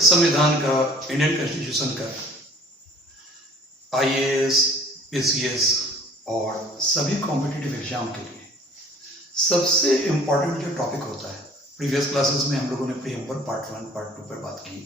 संविधान का, Indian constitution का आईएएस, पीसीएस और सभी कॉम्पिटिटिव एग्जाम के लिए सबसे इम्पोर्टेंट जो टॉपिक होता है, प्रीवियस क्लासेस में हम लोगों ने प्रीएम्बल पार्ट 1, पार्ट 2 पर बात की,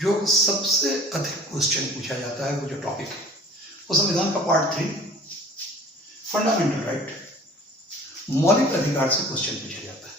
जो सबसे अधिक क्वेश्चन पूछा जाता है वो जो टॉपिक है वो संविधान का पार्ट 3 फंडामेंटल राइट, मौलिक अधिकार से क्वेश्चन पूछा जाता है।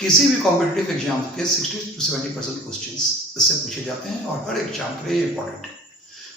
किसी भी कॉम्पिटिटिव एग्जाम के 60 to 70% क्वेश्चन इससे पूछे जाते हैं और हर एग्जाम के लिए इंपॉर्टेंट है।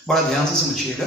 बड़ा ध्यान से समझिएगा,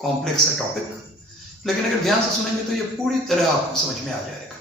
कॉम्प्लेक्स है टॉपिक, लेकिन अगर ध्यान से सुनेंगे तो ये पूरी तरह आपको समझ में आ जाएगा।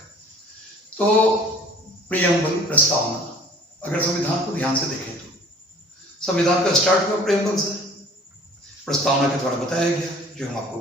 तो प्रीएम्बल, प्रस्तावना, अगर संविधान को ध्यान से देखें तो संविधान का स्टार्ट हुआ प्रीएम्बल से, प्रस्तावना के द्वारा बताया गया, जो हम आपको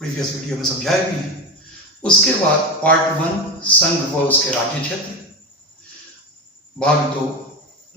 प्रीवियस वीडियो में समझाए भी हैं। उसके बाद पार्ट 1 संघ व उसके राज्य क्षेत्र, भाग 2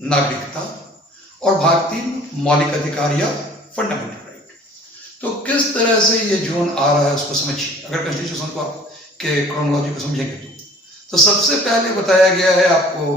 नागरिकता और भाग 3 मौलिक अधिकार या फंडामेंटल राइट। तो किस तरह से ये जोन आ रहा है उसको समझिए। अगर कॉन्स्टिट्यूशन को आप के क्रोनोलॉजी को समझेंगे तो सबसे पहले बताया गया है आपको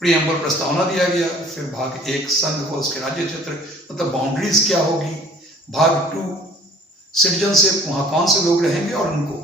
प्रीएम्बल, प्रस्तावना दिया गया, फिर भाग 1 संघ व उसके राज्य क्षेत्र, मतलब बाउंड्रीज क्या होगी, भाग 2 सिटीजनशिप, वहां कौन से लोग रहेंगे और उनको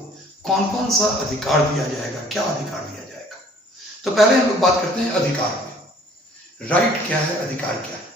कौन कौन सा अधिकार दिया जाएगा, क्या अधिकार दिया जाएगा। तो पहले हम लोग बात करते हैं अधिकार में। राइट क्या है, अधिकार क्या है।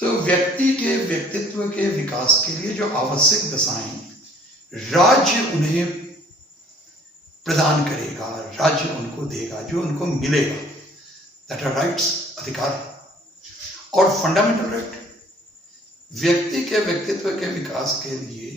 तो व्यक्ति के व्यक्तित्व के विकास के लिए जो आवश्यक दशाएं राज्य उन्हें प्रदान करेगा, राज्य उनको देगा, जो उनको मिलेगा, दैट आर राइट्स, अधिकार। और फंडामेंटल राइट, व्यक्ति के व्यक्तित्व के विकास के लिए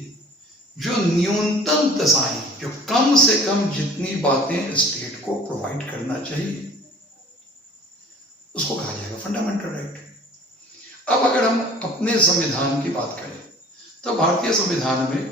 जो न्यूनतम दशाएं, जो कम से कम जितनी बातें स्टेट को प्रोवाइड करना चाहिए, उसको कहा जाएगा फंडामेंटल राइट। अब अगर हम अपने संविधान की बात करें तो भारतीय संविधान में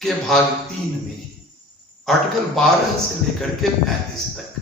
के भाग 3 में आर्टिकल 12 से लेकर के 35 तक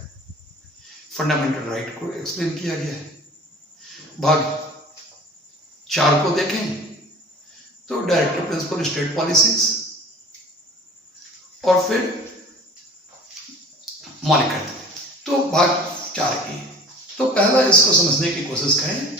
फंडामेंटल राइट को एक्सप्लेन किया गया है। भाग 4 को देखें तो डायरेक्टिव प्रिंसिपल स्टेट पॉलिसीज और फिर मौलिक कर्तव्य। तो भाग 4 की, तो पहला इसको समझने की कोशिश करें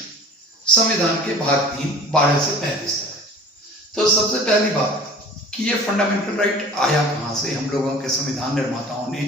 संविधान के भाग 3 12 से 35 तक। तो सबसे पहली बात कि ये फंडामेंटल राइट आया कहां से। हम लोगों के संविधान निर्माताओं ने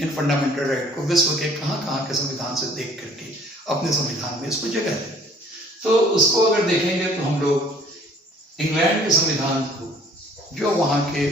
इन फंडामेंटल राइट को विश्व के कहां के संविधान से देख करके अपने संविधान में इसको जगह दी। तो उसको अगर देखेंगे तो हम लोग इंग्लैंड के संविधान को, जो वहां के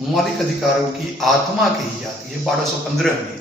मौलिक अधिकारों की आत्मा कही जाती है, 1215 में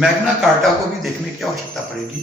मैग्ना कार्टा को भी देखने की आवश्यकता पड़ेगी।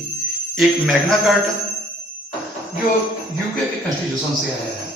एक मैग्ना कार्टा जो यूके के कॉन्स्टिट्यूशन से आया है,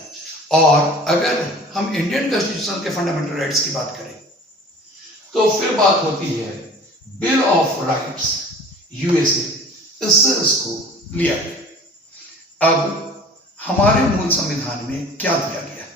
और अगर हम इंडियन कॉन्स्टिट्यूशन के फंडामेंटल राइट्स की बात करें तो फिर बात होती है बिल ऑफ राइट्स यूएसए, इससे इसको लिया गया। अब हमारे मूल संविधान में क्या दिया गया है,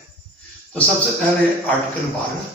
तो सबसे पहले आर्टिकल 12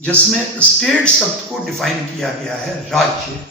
जिसमें स्टेट शब्द को डिफाइन किया गया है, राज्य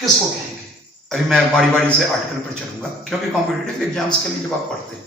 किसको कहेंगे। अभी मैं बारी बारी से आर्टिकल पर चलूंगा, क्योंकि कॉम्पिटिटिव एग्जाम्स के लिए जब आप पढ़ते हैं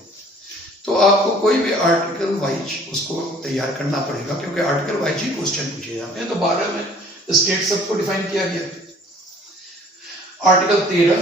तो आपको कोई भी आर्टिकल वाइज उसको तैयार करना पड़ेगा, क्योंकि आर्टिकल वाइज ही क्वेश्चन पूछे जाते हैं। तो 12 में स्टेट शब्द को डिफाइन किया गया। आर्टिकल 13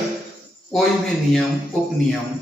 कोई भी नियम, उपनियम,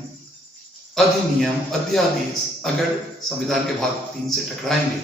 अधिनियम, अध्यादेश अगर संविधान के भाग 3 से टकराएंगे,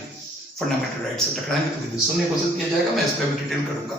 फंडामेंटल राइट से टकराएंगे, तो विधि सुनने को किया जाएगा। मैं इस पर भी डिटेल करूंगा।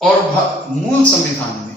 और मूल संविधान में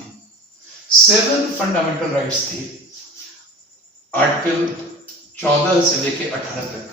7 फंडामेंटल राइट्स थे। आर्टिकल 14 से लेकर 18 तक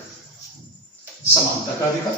समानता का अधिकार,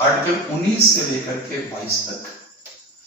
आर्टिकल 19 से लेकर के 22 तक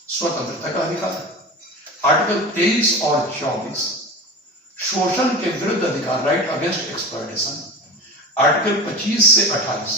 स्वतंत्रता का अधिकार, आर्टिकल 23 और 24 शोषण के विरुद्ध अधिकार, राइट अगेंस्ट एक्सप्लॉयटेशन, आर्टिकल 25 से 28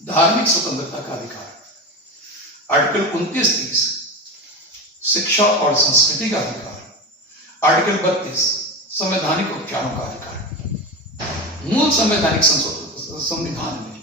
धार्मिक स्वतंत्रता का अधिकार, आर्टिकल 29-30 शिक्षा और संस्कृति का अधिकार, आर्टिकल 32 संवैधानिक उपचारों का अधिकार। मूल संवैधानिक संविधान में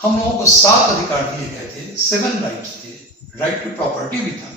हम लोगों को 7 अधिकार दिए गए थे, 7 राइट्स थे। राइट टू प्रॉपर्टी भी था,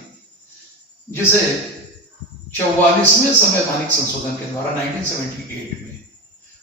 जिसे 44वें संवैधानिक संशोधन के द्वारा 1978 में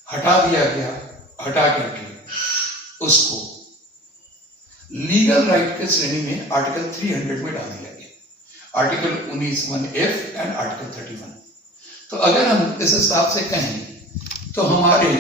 हटा दिया गया। हटा करके उसको लीगल राइट के श्रेणी में आर्टिकल 300 में डाल दिया गया। Article 19(1)(f) and article 31। तो अगर हम इस हिसाब से कहें तो हमारे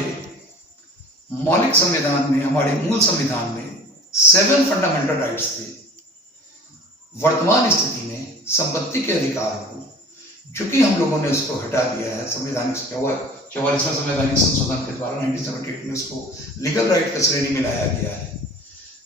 मौलिक संविधान में, हमारे मूल संविधान में 7 फंडामेंटल राइट्स थे। वर्तमान स्थिति में संपत्ति के अधिकार को, चूंकि हम लोगों ने उसको हटा दिया है संवैधानिक 44वें संवैधानिक संशोधन के द्वारा 1978 में उसको लीगल राइट की श्रेणी में लाया गया है,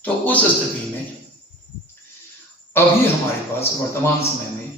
तो उस स्थिति में अभी हमारे पास वर्तमान समय में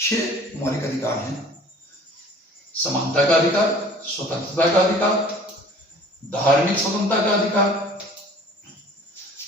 6 मौलिक अधिकार हैं। समानता का अधिकार, स्वतंत्रता का अधिकार, धार्मिक स्वतंत्रता का अधिकार,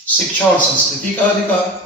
शिक्षा और संस्कृति का अधिकार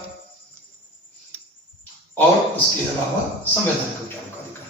और उसके अलावा संवैधानिक उपचारों का अधिकार।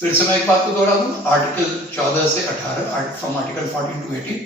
फिर से मैं एक बात को दोहरा दूं, आर्टिकल 14 से 18, from article 14 to 18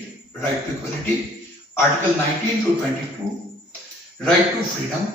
right to equality, article 19 to 22 right to freedom,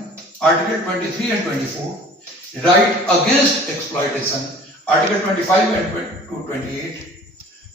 article 23 and 24 right against exploitation, article 25 and to 28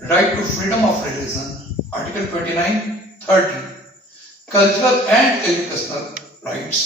right to freedom of religion, article 29, 30 cultural and educational rights,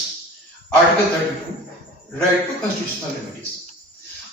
article 32 right to constitutional remedies.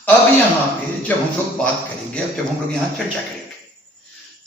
अब यहाँ पे जब हम लोग बात करेंगे, अब जब हम लोग यहाँ चर्चा करेंगे,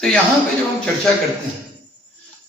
तो यहाँ पे जब हम चर्चा करते हैं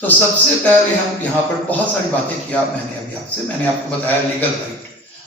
तो सबसे पहले हम यहाँ पर बहुत सारी बातें किया मैंने आपको बताया लीगल राइट।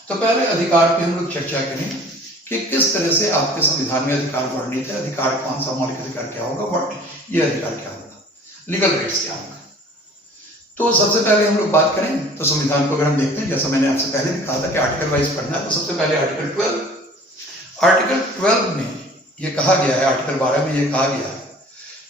तो पहले अधिकार पे हम लोग चर्चा करें कि किस तरह से आपके संविधान में अधिकार वर्णित है, अधिकार कौन सा मौलिक अधिकार क्या होगा, ये अधिकार क्या होगा, लीगल राइट्स क्या होगा। तो सबसे पहले हम लोग बात करें तो संविधान को अगर हम देखते हैं, जैसा मैंने आपसे पहले भी कहा था कि आर्टिकल वाइज पढ़ना है, तो सबसे पहले आर्टिकल 12 में ये कहा गया है, आर्टिकल 12 में ये कहा गया है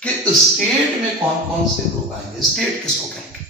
कि स्टेट में कौन कौन से लोग आएंगे, स्टेट किसको कहेंगे।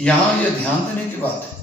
यहां ये ध्यान देने की बात है,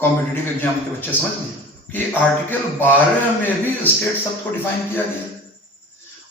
कॉम्पिटिटिव एग्जाम के बच्चे समझ लें कि आर्टिकल 12 में भी स्टेट शब्द को डिफाइन किया गया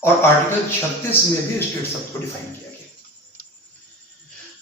और आर्टिकल 36 में भी स्टेट शब्द को डिफाइन किया गया।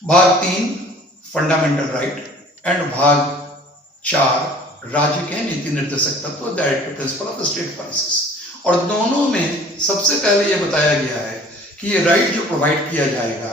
भाग 3 फंडामेंटल राइट एंड भाग 4 राज्य के नीति निर्देशक तत्व, directive principle of state policies. और दोनों में सबसे पहले यह बताया गया है कि ये राइट जो प्रोवाइड किया जाएगा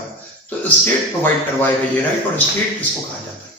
तो स्टेट प्रोवाइड करवाएगा ये राइट, और स्टेट किसको कहा जाता है।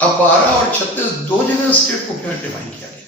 अब 12 और 36 दो जगह स्टेट को क्यों डिफाइन किया गया,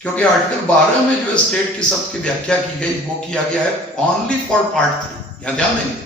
क्योंकि आर्टिकल 12 में जो स्टेट की शब्द की व्याख्या की गई वो किया गया है ओनली फॉर पार्ट 3, यहां ध्यान देंगे,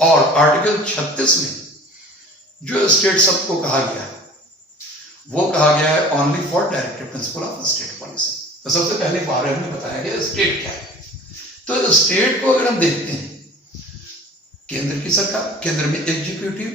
और आर्टिकल 36 में जो स्टेट शब्द को कहा गया है वो कहा गया है only for directive principle of state policy. तो सबसे पहले 12 में बताया गया स्टेट क्या है। तो स्टेट को अगर हम देखते हैं, केंद्र की सरकार, केंद्र में एग्जीक्यूटिव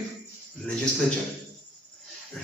लेजिस्लेचर,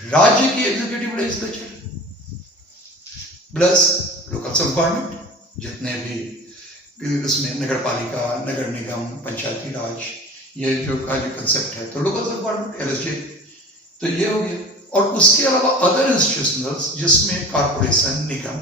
राज्य की एग्जीक्यूटिव लेजिस्लेचर प्लस लोकल सब गवर्नमेंट, जितने भी इसमें नगर पालिका, नगर निगम, पंचायती राज, ये जो का जो कंसेप्ट है, तो लोकल सब गवर्नमेंट LSG, तो ये हो गया। और उसके अलावा अदर इंस्टीट्यूशनल्स जिसमें कॉर्पोरेशन, निगम,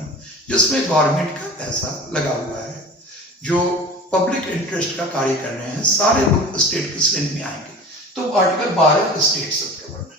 जिसमें गवर्नमेंट का पैसा लगा हुआ है, जो पब्लिक इंटरेस्ट का कार्य कर रहे हैं, सारे लोग स्टेट की श्रेणी में आएंगे। तो आर्टिकल 12 स्टेट सबके वर्णन।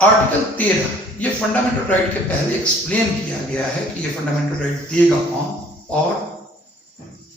आर्टिकल 13 ये फंडामेंटल राइट के पहले एक्सप्लेन किया गया है कि ये फंडामेंटल राइट देगा कौन और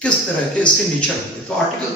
किस तरह के इसके नेचर होंगे। तो आर्टिकल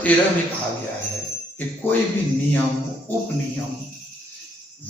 13 में कहा गया है कि कोई भी नियम, उपनियम,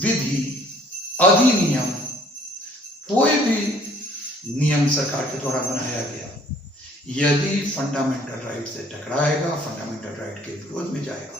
विधि, अधिनियम, कोई भी नियम सरकार के द्वारा बनाया गया यदि फंडामेंटल राइट से टकराएगा, फंडामेंटल राइट के विरोध में जाएगा,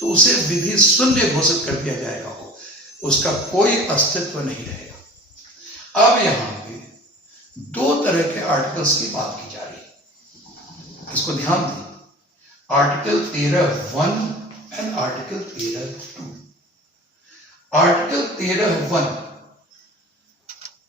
तो उसे विधि शून्य घोषित कर दिया जाएगा, उसका कोई अस्तित्व नहीं रहेगा। अब यहां पे दो तरह के आर्टिकल्स की बात की जा रही है, इसको ध्यान दें। Article 13(1) and article 13(2). आर्टिकल 13(1)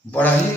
बड़ा ही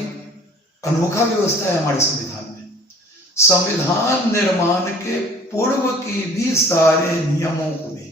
अनोखा व्यवस्था है हमारे संविधान में। संविधान निर्माण के पूर्व की भी सारे नियमों में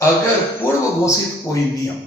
अगर पूर्व घोषित कोई नियम,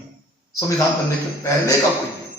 संविधान बनने के पहले का कोई नियम,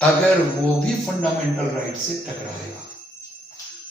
अगर वो भी फंडामेंटल राइट से टकराएगा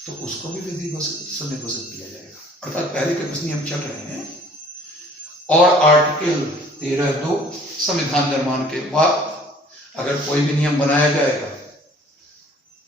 तो उसको भी विधि शून्य घोषित किया जाएगा। अर्थात पहले के कुछ नियम चल रहे हैं और आर्टिकल 13(2) संविधान निर्माण के बाद अगर कोई भी नियम बनाया जाएगा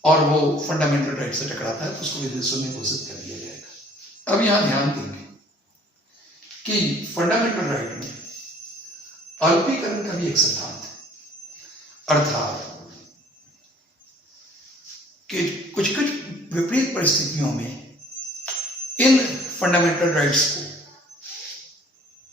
और वो फंडामेंटल राइट से टकराता है तो उसको विधि शून्य घोषित कर दिया जाएगा। अब यहां ध्यान देंगे कि फंडामेंटल राइट में अल्पीकरण का भी एक सिद्धांत है, अर्थात कि कुछ कुछ विपरीत परिस्थितियों में इन फंडामेंटल राइट्स को,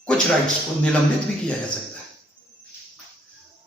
कुछ राइट्स को निलंबित भी किया जा सकता है,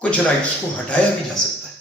कुछ राइट्स को हटाया भी जा सकता है।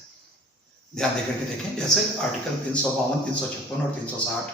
ध्यान देकर के देखें, जैसे आर्टिकल 352, 356 और 360,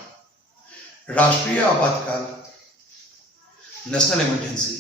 राष्ट्रीय आपातकाल, नेशनल इमरजेंसी,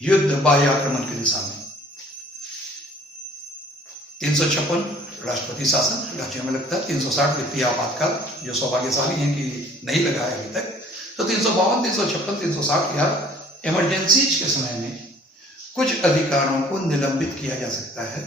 युद्ध, बाह्य आक्रमण की दिशा में। 356 राष्ट्रपति शासन, राज्यों में लगता है। 360 वित्तीय आपातकाल, जो सौभाग्यशाली हैं कि नहीं लगा है अभी तक। तो 352, 356, 360 या इमरजेंसीज के समय में कुछ अधिकारों को निलंबित किया जा सकता है।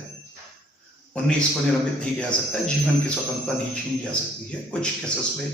19 को निलंबित नहीं किया जा सकता है, जीवन की स्वतंत्रता नहीं छीनी जा सकती है। कुछ केसेस में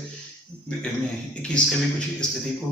21 के भी कुछ स्थिति को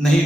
नहीं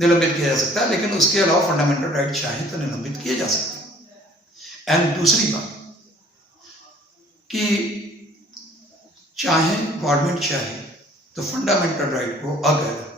निलंबित किया जा सकता, लेकिन उसके अलावा फंडामेंटल राइट चाहे तो निलंबित किए जा सकते हैं। एंड दूसरी बात कि चाहे गवर्नमेंट चाहे तो फंडामेंटल राइट को अगर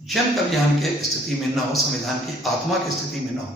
जन कल्याण के स्थिति में न हो, संविधान की आत्मा की स्थिति में न हो,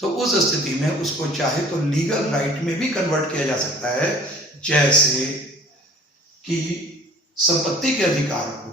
तो उस स्थिति में उसको चाहे तो लीगल राइट में भी कन्वर्ट किया जा सकता है। जैसे कि संपत्ति के अधिकार को,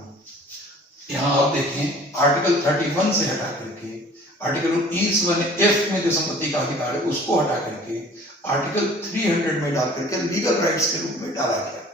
यहां आप देखें, आर्टिकल 31 से हटा करके आर्टिकल 19(1)(f) में जो संपत्ति का अधिकार है उसको हटा करके आर्टिकल 300 में डाल करके लीगल राइट्स के रूप में डाला गया।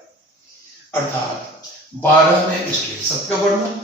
अर्थात 12 में स्टेट सब गवर्नमेंट,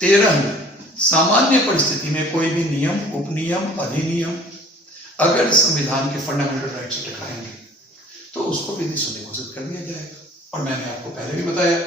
13 में सामान्य परिस्थिति में कोई भी नियम, उपनियम, अधिनियम अगर संविधान के फंडामेंटल राइट से टकराएंगे तो उसको विधि शून्य घोषित कर दिया जाएगा। और मैंने आपको पहले भी बताया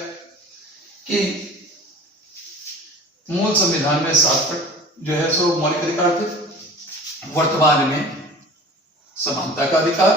कि मूल संविधान में 7 जो है सो मौलिक अधिकार थे। वर्तमान में समानता का अधिकार,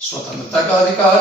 स्वतंत्रता का अधिकार,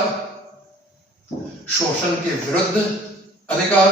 शोषण के विरुद्ध अधिकार,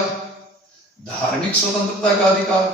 धार्मिक स्वतंत्रता का अधिकार,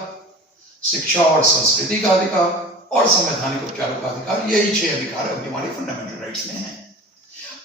शिक्षा और संस्कृति का अधिकार और संवैधानिक उपचारों का अधिकार, यही 6 अधिकार अभी हमारे फंडामेंटल राइट्स में हैं।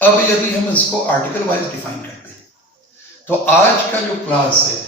अब यदि हम इसको आर्टिकल वाइज डिफाइन करते हैं तो आज का जो क्लास है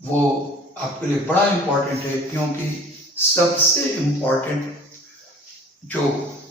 वो आपके लिए बड़ा इंपॉर्टेंट है, क्योंकि सबसे इंपॉर्टेंट जो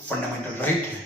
फंडामेंटल राइट है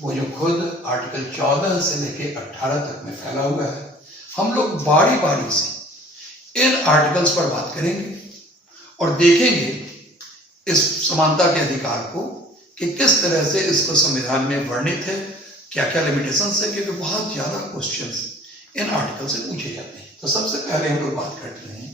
वो जो खुद आर्टिकल 14 से लेके 18 तक में फैला हुआ है। हम लोग बारी बारी से इन आर्टिकल्स पर बात करेंगे और देखेंगे इस समानता के अधिकार को कि किस तरह से इसको संविधान में वर्णित है, क्या क्या लिमिटेशंस है, क्योंकि बहुत ज्यादा क्वेश्चंस इन आर्टिकल से पूछे जाते हैं। तो सबसे पहले हम लोग बात करते हैं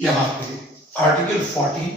यहां पे आर्टिकल 14।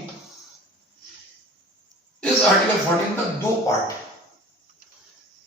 इस आर्टिकल 14 का 2 पार्ट है।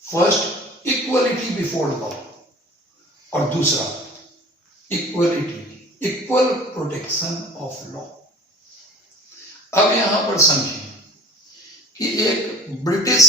फर्स्ट इक्वलिटी बिफोर लॉ और दूसरा equality, equal protection of law. अब यहां पर समझिए कि एक ब्रिटिश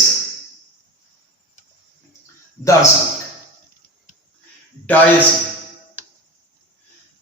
दार्शनिक डायस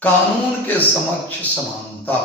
कानून के समक्ष समानता,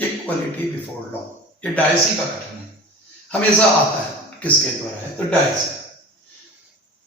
इक्वलिटी बिफोर लॉ, ये डायसी का कथन है, हमेशा आता है। किसके द्वारा है? तो डायसी।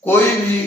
कोई भी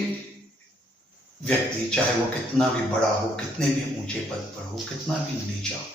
व्यक्ति चाहे वो कितना भी बड़ा हो, कितने भी ऊंचे पद पर हो, कितना भी नीचा हो,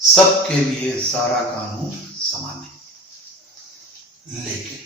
सबके लिए सारा कानून समान है। लेकिन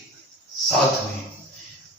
साथ में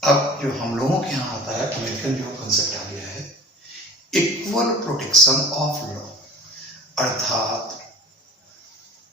अब जो हम लोगों के यहां आता है, अमेरिकन जो कंसेप्ट आ गया है, इक्वल प्रोटेक्शन ऑफ लॉ, अर्थात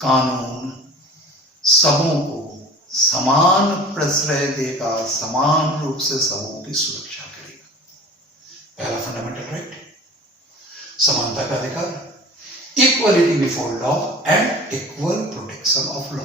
कानून सबों को समान प्रश्रय देगा, समान रूप से सबों की सुरक्षा करेगा। पहला फंडामेंटल राइट, समानता का अधिकार, equality before law and equal protection of law,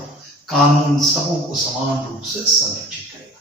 कानून सबों को समान रूप से संरक्षित करेगा।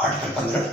आर्टिकल 15,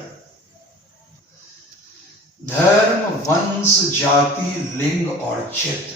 धर्म, वंश, जाति, लिंग और क्षेत्र,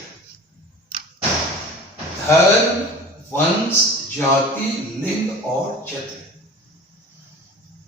धर्म, वंश, जाति, लिंग और क्षेत्र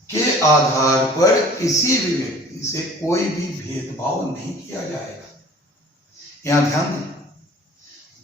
के आधार पर किसी भी व्यक्ति से कोई भी भेदभाव नहीं किया जाएगा। यहां ध्यान दें,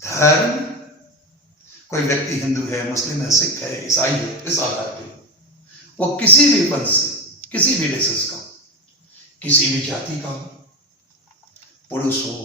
धर्म, कोई व्यक्ति हिंदू है, मुस्लिम है, सिख है, ईसाई है, इस आधार पर वो किसी भी वंश से, किसी भी रेसेस का, किसी भी जाति का हो, पुरुष हो,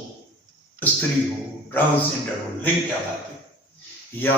स्त्री हो, ट्रांसजेंडर हो, लिंग के आधार पर, या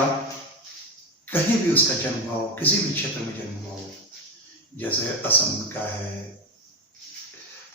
कहीं भी उसका जन्म हुआ हो, किसी भी क्षेत्र में जन्म हुआ हो, जैसे असम का है,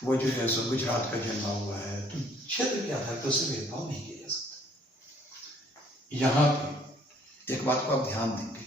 वो जो है सो गुजरात का जन्मा हुआ है, तो क्षेत्र के आधार पर उससे भेदभाव नहीं किया जा सकता। यहाँ पे एक बात को आप ध्यान देंगे,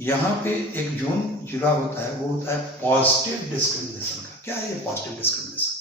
यहाँ पे एक जोन जुड़ा होता है, वो होता है पॉजिटिव डिस्क्रिमिनेशन का। क्या है ये पॉजिटिव डिस्क्रिमिनेशन?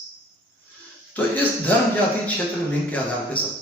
तो इस धर्म, जाति, क्षेत्र, लिंग के आधार पे सब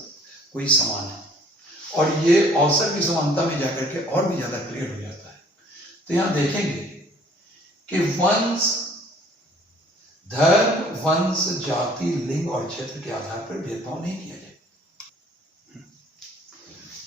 कोई समान है, और ये अवसर की समानता में जाकर के और भी ज्यादा क्लियर हो जाता है। तो यहां देखेंगे कि वंश, धर्म, वंश, जाति, लिंग और क्षेत्र के आधार पर भेदभाव नहीं किया जाए।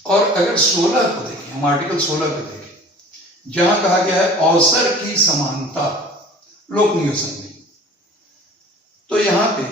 और अगर 16 को देखें, हम आर्टिकल 16 को देखें, जहां कहा गया है अवसर की समानता लोक नियोजन में, तो यहां पे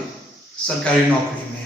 सरकारी नौकरी में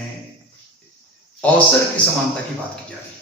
अवसर की समानता की बात की जा रही है।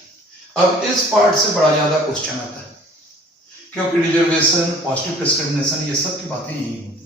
अब इस पार्ट से बड़ा ज्यादा क्वेश्चन आता है, क्योंकि रिजर्वेशन, पॉजिटिव डिस्क्रिमिनेशन, ये सब की बातें यही होती हैं।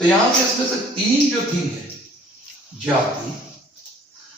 तो यहां से इसमें से 3 जो थीम है, जाति,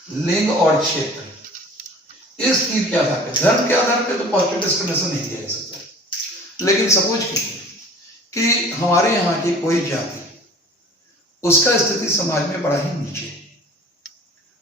लिंग और क्षेत्र, इस 3 के आधार पर, धर्म के आधार पर तो पॉजिटिव डिस्क्रिमिनेशन नहीं दिया जा सकता। लेकिन सपोज कीजिए कि हमारे यहाँ की कोई जाति, उसका स्थिति समाज में बड़ा ही नीचे,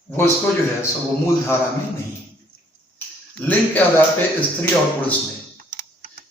वो उसको जो है सो वो मूल धारा में नहीं। लिंग के आधार पे स्त्री और पुरुष में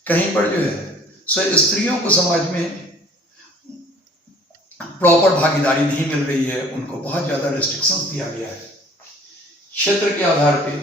कहीं पर जो है सो स्त्रियों को समाज में प्रॉपर भागीदारी नहीं मिल रही है, उनको बहुत ज्यादा रेस्ट्रिक्शंस दिया गया है। क्षेत्र के आधार पे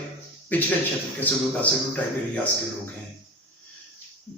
पिछड़े क्षेत्र के शेड्यूल ट्राइब एरियाज के लोग हैं,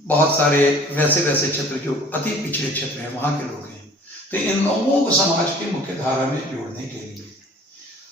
बहुत सारे वैसे क्षेत्र जो अति पिछड़े क्षेत्र हैं वहां के लोग हैं। तो इन लोगों को समाज की मुख्य धारा में जोड़ने के लिए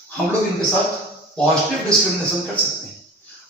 हम लोग इनके साथ पॉजिटिव डिस्क्रिमिनेशन कर सकते हैं।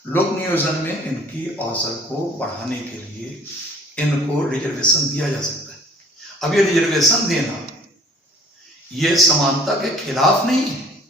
लोक नियोजन में इनकी अवसर को बढ़ाने के लिए इनको रिजर्वेशन दिया जा सकता है। अब ये रिजर्वेशन देना ये समानता के खिलाफ नहीं है,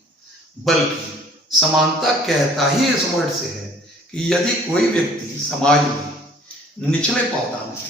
बल्कि समानता कहता ही इस वर्ड से है कि यदि कोई व्यक्ति समाज में निचले पावदान है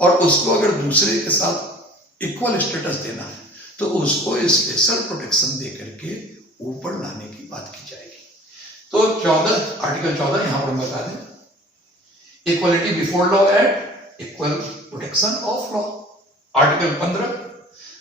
और उसको अगर दूसरे के साथ इक्वल स्टेटस देना है, तो उसको स्पेशल प्रोटेक्शन दे करके ऊपर लाने की बात की जाएगी। तो 14, आर्टिकल 14 यहां पर बता दें, equality before law and equal protection of law. Article 15,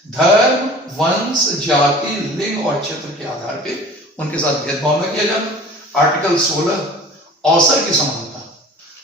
धर्म, वंश, जाति, लिंग और क्षेत्र के आधार पर उनके साथ भेदभाव न किया जाना। आर्टिकल 16, अवसर की समानता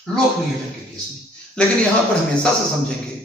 लोक नियोजन के केस में। लेकिन यहां पर हमेशा से समझेंगे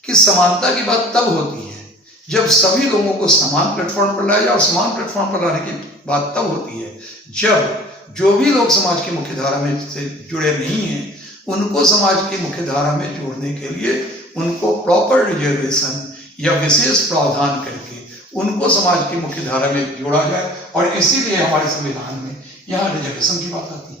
कि समानता की बात तब होती है जब सभी लोगों को समान प्लेटफॉर्म पर लाया जाए, और समान प्लेटफॉर्म पर लाने की बात तब होती है जब जो भी लोग समाज की मुख्य धारा में से जुड़े नहीं हैं, उनको समाज की मुख्य धारा में जोड़ने के लिए उनको प्रॉपर रिजर्वेशन या विशेष प्रावधान करके उनको समाज की मुख्य धारा में जोड़ा जाए। और इसीलिए हमारे संविधान में यहाँ रिजर्वेशन की बात आती है।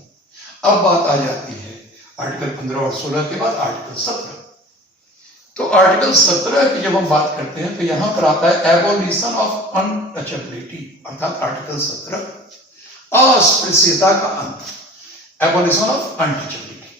अब बात आ जाती है आर्टिकल 15 और 16 के बाद आर्टिकल 17। तो आर्टिकल 17 की जब हम बात करते हैं तो यहां पर आता है एबोलिशन ऑफ अनटचेबिलिटी, अर्थात आर्टिकल 17 अस्पृश्यता का अंत, एबोलिशन ऑफ अनटचेबिलिटी।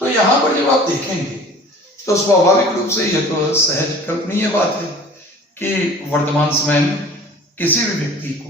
तो यहां पर जब आप देखेंगे तो स्वाभाविक रूप से यह तो सहज कल्पनीय बात है कि वर्तमान समय में किसी भी व्यक्ति को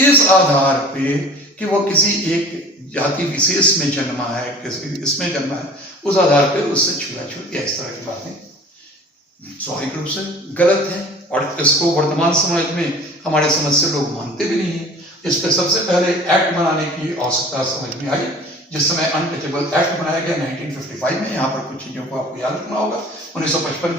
इस आधार पे कि वो किसी एक जाति विशेष में जन्मा है, किसी इसमें जन्मा है, उस आधार पे उससे छुआछूत या इस तरह की बातें स्वाभाविक रूप से गलत है। और इसको वर्तमान समाज में हमारे समझ से लोग मानते भी नहीं है। इस पर सबसे पहले एक्ट बनाने की आवश्यकता समझ में आई, जिस समय अनटचेबल एक्ट बनाया गया 1955 में। यहाँ पर कुछ चीजों को आपको याद रखना होगा। 1955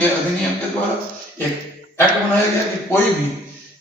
के अधिनियम के द्वारा एक एक्ट बनाया गया कि कोई भी,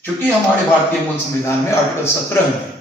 चूंकि हमारे भारतीय मूल संविधान में आर्टिकल 17 में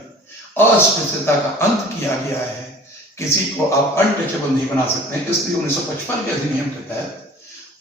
अस्पृश्यता का अंत किया गया है, किसी को आप अनटचेबल नहीं बना सकते हैं, इसलिए 1955 के अधिनियम के तहत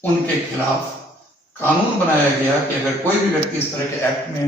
उनके खिलाफ कानून बनाया गया कि अगर कोई भी व्यक्ति इस तरह के एक्ट में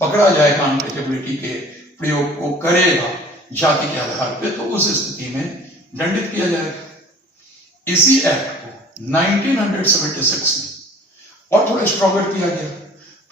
पकड़ा जाएगा, अनटचेबिलिटी के प्रयोग को करेगा जाति के आधार पर, तो उस स्थिति में दंडित किया जाएगा। इसी एक्ट को 1976 में और थोड़ा स्ट्रॉन्गर किया गया,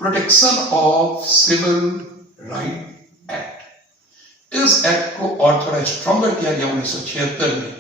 protection of civil right act. इस एक्ट को और थोड़ा स्ट्रॉन्गर किया गया 1976 में,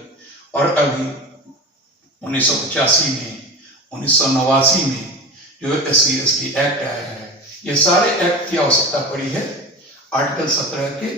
और अभी 1985 में, 1989 में जो SC/ST एक्ट आया है, ये सारे एक्ट की आवश्यकता पड़ी है आर्टिकल 17 के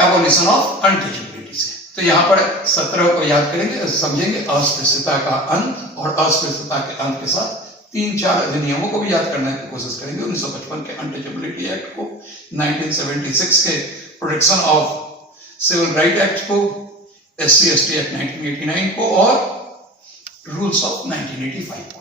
एबोलिशन ऑफ अनटचेबिलिटी से। तो यहां पर 17 को याद करेंगे, समझेंगे अस्पृश्यता का अंत, और अस्पृश्यता के अंत के साथ 3-4 अधिनियमों को भी याद करने की कोशिश करेंगे। 1955 के अनटचेबिलिटी एक्ट को, 1976 के protection of civil right act को, SC/ST एक्ट 1989 को और रूल्स ऑफ 1985 को।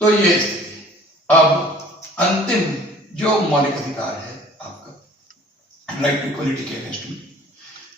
तो ये स्थिति। अब अंतिम जो मौलिक अधिकार है आपका राइट टू इक्वलिटी के अगेंस्ट में,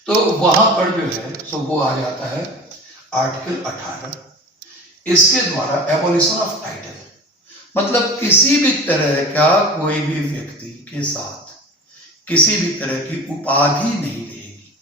तो वहां पर जो है सो वो आ जाता है आर्टिकल 18। इसके द्वारा एबोलिशन ऑफ टाइटल, मतलब किसी भी तरह का कोई भी व्यक्ति के साथ किसी भी तरह की उपाधि नहीं रहेगी।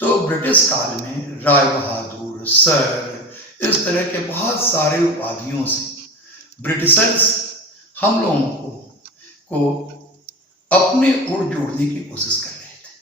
तो ब्रिटिश काल में राय बहादुर, सर, इस तरह के बहुत सारे उपाधियों से ब्रिटिशर्स हम लोगों को अपने ओर जोड़ने की कोशिश कर रहे थे।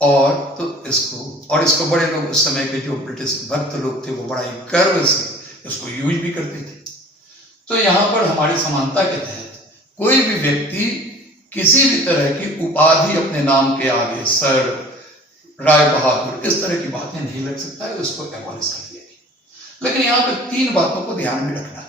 और इसको बड़े लोग, उस समय के जो ब्रिटिश भक्त लोग थे, वो बड़ा ही गर्व से इसको यूज भी करते थे। तो यहां पर हमारी समानता के तहत कोई भी व्यक्ति किसी भी तरह की उपाधि अपने नाम के आगे, सर, राय बहादुर, इस तरह की बातें नहीं लग सकता है, उसको एबॉलिश कर दिया गया। लेकिन यहां पर 3 बातों को ध्यान में रखना।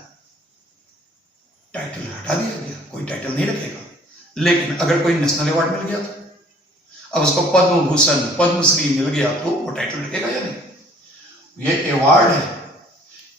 टाइटल हटा दिया गया, कोई टाइटल नहीं रखेगा। लेकिन अगर कोई नेशनल अवार्ड मिल गया तो अब उसको पद्म भूषण, पद्मश्री मिल गया तो वो टाइटल रखेगा या नहीं? ये अवार्ड है,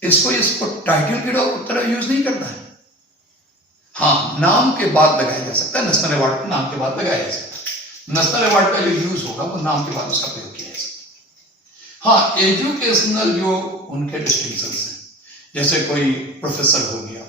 इसको टाइटल की तरह यूज नहीं करना है। हाँ, नाम के बाद लगाया जा सकता है। नेशनल अवार्ड को नाम के बाद लगाया जा सकता है। नेशनल अवार्ड का जो यूज होगा वो नाम के बाद उसका प्रयोग किया जा सकता है। हाँ, एजुकेशनल जो उनके डिस्टिंक्शन हैं, जैसे कोई प्रोफेसर हो गया,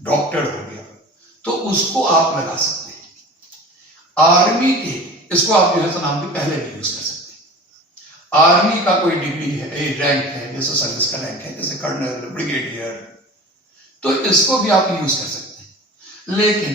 डॉक्टर हो गया, तो उसको आप लगा सकते हैं। आर्मी के, इसको आप जो है नाम के पहले भी यूज कर सकते हैं। आर्मी का कोई डिग्री है, रैंक है, जैसे सर्विस का रैंक है, जैसे कर्नल, ब्रिगेडियर, तो इसको भी आप यूज कर सकते हैं। लेकिन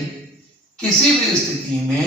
किसी भी स्थिति में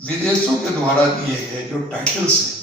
विदेशों के द्वारा दिए गए जो टाइटल्स हैं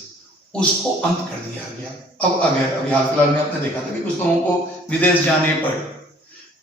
उसको अंत कर दिया गया। अब अगर अभी हाल फिलहाल में आपने देखा था कि कुछ लोगों को विदेश जाने पर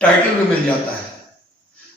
टाइटल भी मिल जाता है,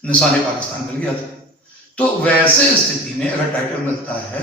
निशान पाकिस्तान मिल गया था। तो वैसे स्थिति में अगर टाइटल मिलता है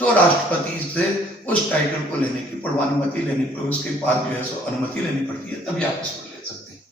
तो राष्ट्रपति से उस टाइटल को लेने की पूर्वानुमति लेनी, उसके बाद जो है सो अनुमति लेनी पड़ती है, तभी आप उसको ले सकते हैं।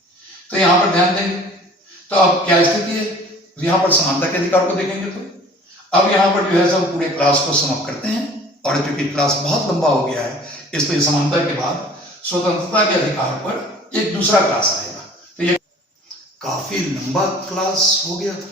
तो यहाँ पर ध्यान देंगे। तो अब क्या स्थिति है, यहाँ पर समानता के अधिकार को देखेंगे। तो अब यहाँ पर जो है सब पूरे क्लास को समाप्त करते हैं, और क्योंकि क्लास बहुत लंबा हो गया है, इसलिए समानता के बाद स्वतंत्रता के अधिकार पर एक दूसरा क्लास आएगा। तो ये काफी लंबा क्लास हो गया था,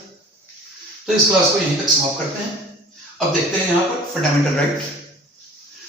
तो इस क्लास को यहीं तक समाप्त करते हैं। अब देखते हैं यहाँ पर फंडामेंटल राइट,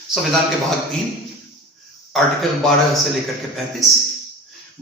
संविधान के भाग 3, आर्टिकल 12 से लेकर के 35।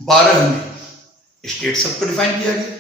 12 में स्टेट सब को डिफाइन किया गया।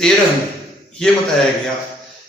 13 में यह बताया गया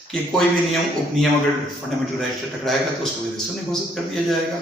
कि कोई भी नियम, उपनियम अगर फंडामेंटल राइट से टकराएगा तो उसको विदेशों में घोषित कर दिया जाएगा।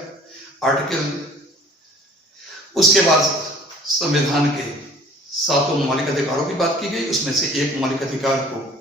उसके बाद संविधान के 7 मौलिक अधिकारों की बात की गई। उसमें से एक मौलिक अधिकार को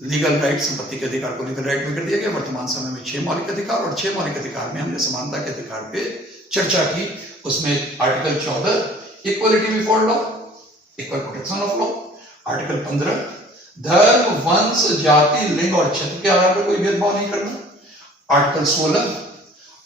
लीगल राइट, संपत्ति के अधिकार को लीगल राइट में कर दिया गया। वर्तमान समय में 6 मौलिक अधिकार, और 6 मौलिक अधिकार में हमने समानता के अधिकार पे चर्चा की। उसमें article 14 equality before law, equal protection of law. Article 15 धर्म, वंश, जाति, लिंग और क्षेत्र के आधार पर कोई भेदभाव नहीं करना। आर्टिकल 16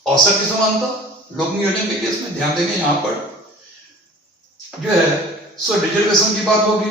अवसर की समानता, लोक नियोजन के केस में ध्यान देंगे। यहां पर जो है सो रिजर्वेशन की बात होगी,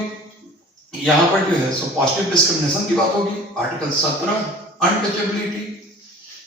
यहां पर जो है सो पॉजिटिव डिस्क्रिमिनेशन की बात होगी। आर्टिकल 17 अनटचेबिलिटी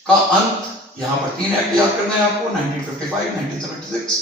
का अंत। यहां पर 3 एक्ट याद करना है आपको, 1955, 1976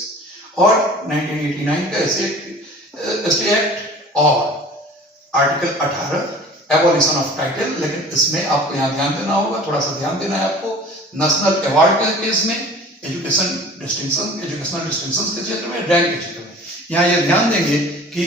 और 1989 का एसटी एक्ट, और आर्टिकल 18 एबोलिशन ऑफ टाइटल। लेकिन इसमें आपको यहां ध्यान देना होगा, थोड़ा सा ध्यान देना है आपको। नेशनल अवार्ड के केस में एजुकेशनल डिस्टिंक्शन के क्षेत्र में, रैंक के क्षेत्र में, यहाँ ये ध्यान देंगे कि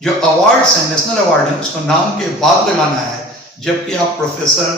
जो अवार्ड्स हैं, नेशनल अवार्ड है, उसको नाम के बाद लगाना है, जबकि आप प्रोफेसर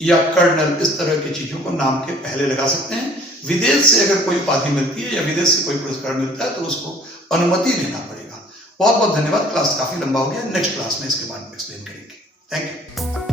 या कर्नल इस तरह की चीजों को नाम के पहले लगा सकते हैं। विदेश से अगर कोई उपाधि मिलती है या विदेश से कोई पुरस्कार मिलता है तो उसको अनुमति लेना पड़ेगा। बहुत बहुत धन्यवाद। क्लास काफी लंबा हो गया, नेक्स्ट क्लास में इसके बारे में एक्सप्लेन करेंगे। Thank you.